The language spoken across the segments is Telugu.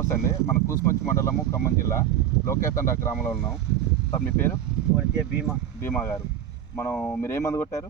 నమస్తే అండి. మన కూసుమంచి మండలము ఖమ్మం జిల్లా లోకేతండ గ్రామంలో ఉన్నాం. సార్ మీ పేరు? భీమా గారు. మీరు ఏ మందు కొట్టారు?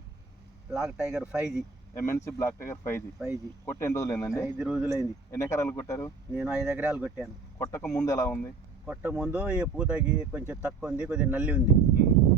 Black Tiger 5G. MNC Black Tiger 5G కొట్టి ఎన్ని రోజులైందండి? 5 రోజులైంది. ఎన్ని ఎకరాలు కొట్టారు? నేను 5 ఎకరాలు కొట్టాను. కొట్టక ముందు ఎలా ఉంది? కొట్ట ముందు ఈ పూతకి కొంచెం తక్కువ ఉంది, కొద్దిగా నల్లి ఉంది.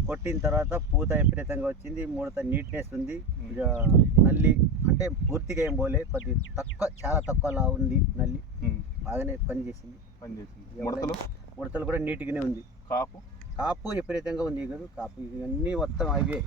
కొట్టిన తర్వాత పూత విపరీతంగా వచ్చింది, ముడత నీట్నెస్ ఉంది. నల్లి అంటే పూర్తిగా ఏం పోలే, కొద్ది తక్కువ, చాలా తక్కువలా ఉంది నల్లి. బాగానే పనిచేసింది. ముడతలు కూడా నీట్గానే ఉంది. కాపు విపరీతంగా ఉంది కదా. కాపు ఇవన్నీ మొత్తం అవే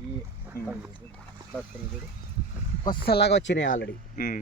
కొස්සలాగా వచ్చినాయి ఆల్రెడీ.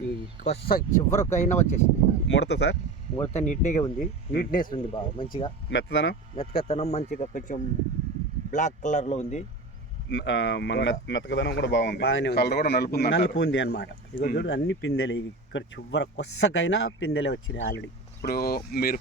ఈ కొస్స చివరకు అయినా వచ్చేసినాయి. ముడత నీట్గా ఉంది, నీట్నెస్ ఉంది, బాగా మంచిగా మెత్తకతనం మంచిగా కొంచెం బ్లాక్ కలర్ లో ఉంది. మెత్తకదనం కూడా బాగుంది, నలుపు ఉంది అనమాట. ఇక చూడు అన్ని పిందెలే, ఇక్కడ చివర కొස්සకైనా పిందెలే వచ్చినాయి ఆల్రెడీ. ఇప్పుడు మీరు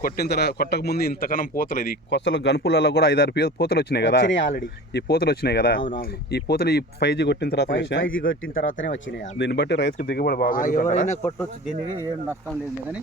కొట్టక ముందు ఇంతకనం పూతలు, ఇది కొత్తల గనుపులలో కూడా 5-6 పూతలు వచ్చినాయి కదా ఆల్రెడీ. ఈ పూతలు వచ్చినాయి కదా. ఈ పూతలు ఈ 5G కొట్టిన తర్వాతనే వచ్చినాయి. దీన్ని బట్టి రైతుకి దిగుబడి బాగా, ఎవరైనా కొట్టొచ్చు, దీనికి ఏం నష్టం లేదు కానీ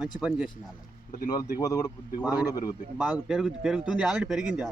మంచి పని చేసిన వాళ్ళు. దీనివల్ల దిగుబడి కూడా పెరుగుతుంది, బాగా పెరుగుతుంది. ఆల్రెడీ పెరిగింది.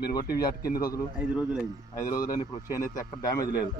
మీరు కొట్టి వాటికి ఎన్ని రోజులు? 5 రోజులైంది. 5 రోజులైంది. ఇప్పుడు చేను అయితే ఎక్కడ డ్యామేజ్ లేదు.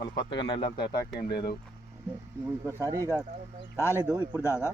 మళ్ళీ కొత్తగా నల్లి అంత అటాక్ ఏం లేదు. ఇంకోసారి ఇక కాలేదు ఇప్పుడు దాకా.